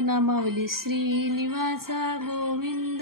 नामावली श्रीनिवासा गोविंद,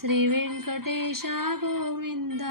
श्री व्यंकटेशा गोविंद,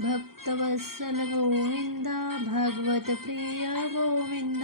भक्तवत्सल गोविंद, भागवत प्रिय गोविंद,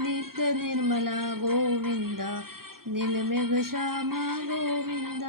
नित्य निर्मला गोविंद, नीलमेघ श्यामा गोविंद,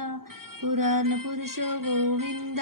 पुराण पुरुष गोविंद,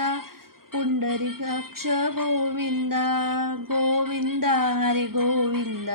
पुंडरीकाक्ष गोविंद, गोविंद हरे गोविंद,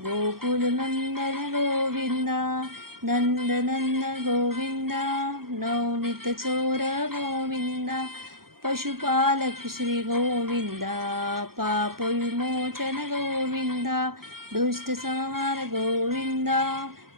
गोकुल नंदन गोविंद, नंदनंदन गोविंद, नवनीत चोर गोविंद, पशुपालक श्री गोविंद, पाप विमोचन गोविंद, दुष्ट संहार गोविंद,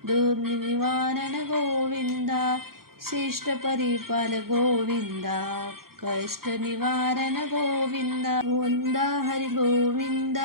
दुर्निवारण गोविंद, शिष्ट परिपाल गोविंद, कष्ट निवारण गोविंद, गोविंद हरि गोविंद,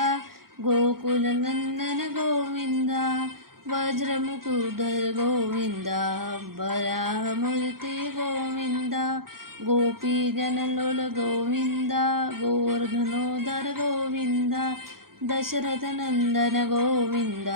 गोकुल नंदन गोविंद, वज्रमुकुधर गोविंद, वराहमूर्ती गोविंद, गोपी जनलोल गोविंद, गोवर्धनोदर गोविंद, दशरथ नंदन गोविंद,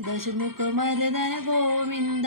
दशमुख मर्दन गोविंद,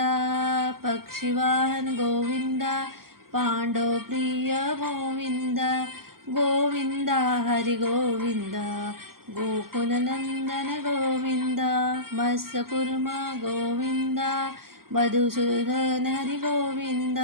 पक्षिवाहन गोविंद, पांडव प्रिय गोविंद, गोविंद हरि गोविंद, गोकुल नंदन गोविंद, मत्स्यकूर्म गोविंद, मधुसूदन हरि गोविंद,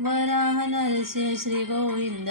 वराह नरसिंह श्री गोविंद,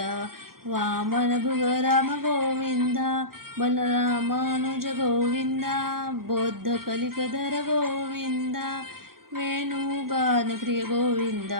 वामन भुगराम गोविंद, बलरामानुज गोविंद, बौद्ध कलिकधर गोविंद, वेणुगान प्रिय गोविंद,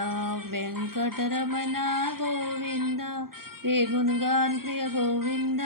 वेंकटरमणा गोविंद, वेणुगान प्रिय गोविंद,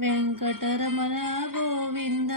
वेंकटरमण गोविंद,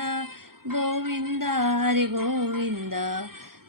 गोविंद हरि गोविंद,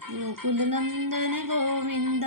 गोकुल नंदन गोविंद,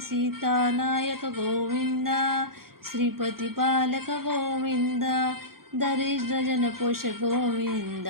सीतानायक गोविंद, श्रीपती पालक गोविंद, दरिद्र जन पोषक गोविंद,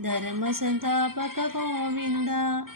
धर्म संस्थापक गोविंद,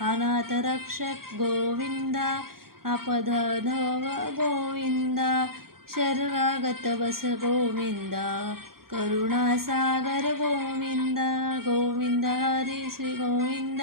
अनाथ रक्षक गोविंद, आपदधव गोविंद, शरणागत वस गोविंद, करुणासागर गोविंद, गोविंद हरी श्री गोविंद,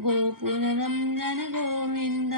गोकुल नंदन गोविंद,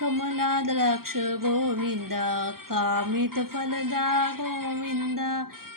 कमलादलाक्ष गोविंद, कामित फलदा गोविंद,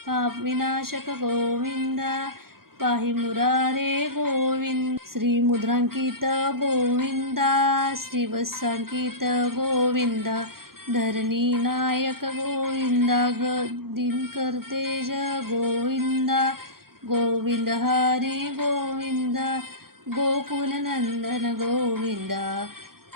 पाप विनाशक गोविंद, पाहि मुरारे गोविंद, श्री मुद्रांकित गोविंद, श्री वत्सांकित गोविंद, धरणी नायक गोविंद, दिनकर तेज गोविंद, गोविंद हरी गोविंद, गोकुल नंदन गोविंद,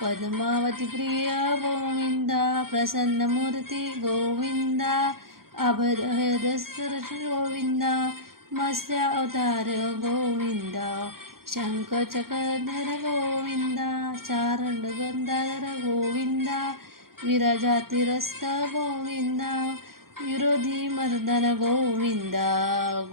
पद्मावती प्रिय गोविंद, प्रसन्न मूर्ती गोविंद, अभयदस्तर गोविंद, मत्स्य अवतार गोविंद, शंख चक्रधर गोविंद, चारण गंधाधर गोविंद, विराजातिरस्त गोविंद, विरोधी मर्दन गोविंद,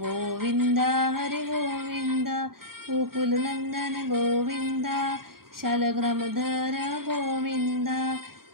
गोविंद हरि गोविंद, गोकुल नंदन गोविंद, शालग्रामधर गोविंद,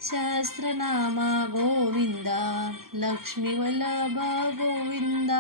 सहस्रनामा गोविंद, लक्ष्मी वल्लभ गोविंद,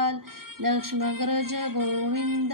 लक्ष्मग्रज गोविंद,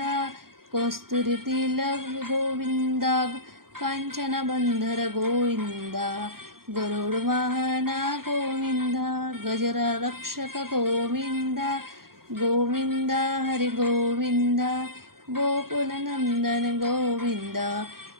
कस्तुरी तिलक गोविंद, कांचन बंधर गोविंद, गरुड वाहना गोविंद, गजर रक्षक गोविंद, गोविंद हरि गोविंद, गोकुल नंदन गोविंद,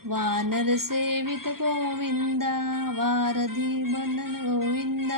वानर सेवित गोविंद, वारधी बंधन गोविंद,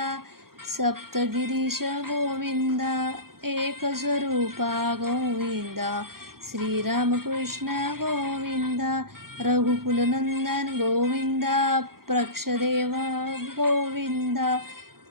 सप्तगिरीश गोविंद, एक स्वरूपा गोविंद, श्रीरामकृष्ण गोविंद, रघुकुल नंदन गोविंद, प्रक्षदेव गोविंद,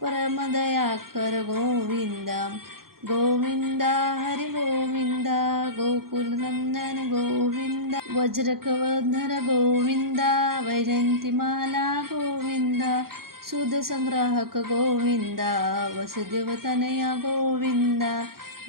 परमदयाकर गोविंद, गोविंद हरि गोविंद, गोकुल नंदन गोविंद, वज्रकवधर गोविंद, वैजयंतीमाला गोविंद, सुध संग्राहक गोविंद, वसुदेवतनय गोविंद,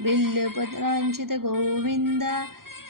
बिल्लपत्रांचित गोविंद,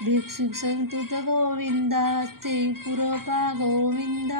भिक्षुक संतुत गोविंद, त्रिपुरपा गोविंद,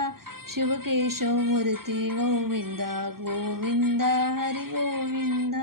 शिवकेशव मूर्ती गोविंद, गोविंद हरि गोविंद,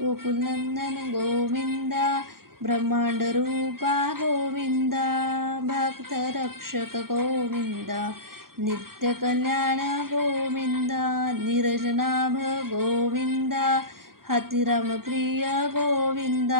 गोकुलनंदन गोविंद, ब्रह्मांड रूपा गोविंद, भक्त रक्षक गोविंद, नित्य कल्याण गोविंद निरजनाभ गोविंद हातीराम प्रिय गोविंद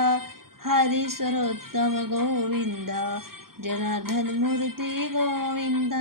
हरी सर्वोत्तम गोविंद जनार्दन मूर्ती गोविंद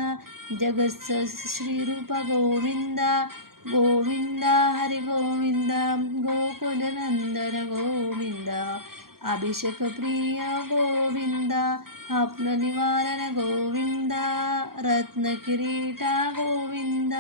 जगत श्रीरूप गोविंद गोविंद हरी गोविंद गोकुल नंदन गोविंद अभिषेक प्रिय गोविंद आपलं निवारण गोविंद रत्न किरीटा गोविंद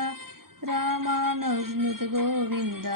रामानुजनुत गोविंद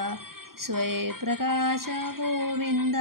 स्वयंप्रकाश गोविंद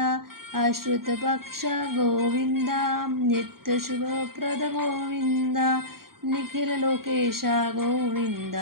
अश्रुत पक्ष गोविंद नित्य शुभप्रद गोविंद निखिल लोकेशा गोविंद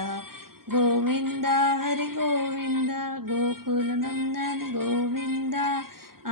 गोविंद हरी गोविंद गोकुल नंदन गोविंद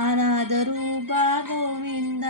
अनाद रूपा गोविंद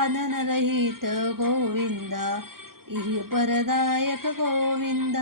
आननरहित गोविंद इह परदायक गोविंद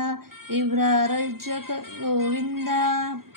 इव्रारजक गोविंद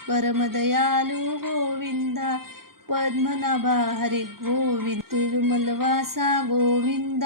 परमदयालु गोविंद पद्मनाभा हरी गोविंद तिरुमलवासा गोविंद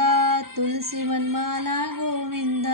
तुलसी वनमाला गोविंद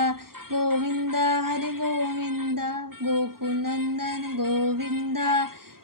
गोविंद हरी गोविंद गोकुलनंदन गोविंद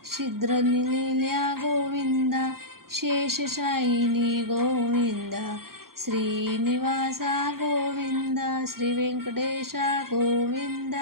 छिद्रनिलील्या गोविंद शेषशायिनी गोविंद श्रीनिवासा गोविंद श्री व्यंकटेशा गोविंद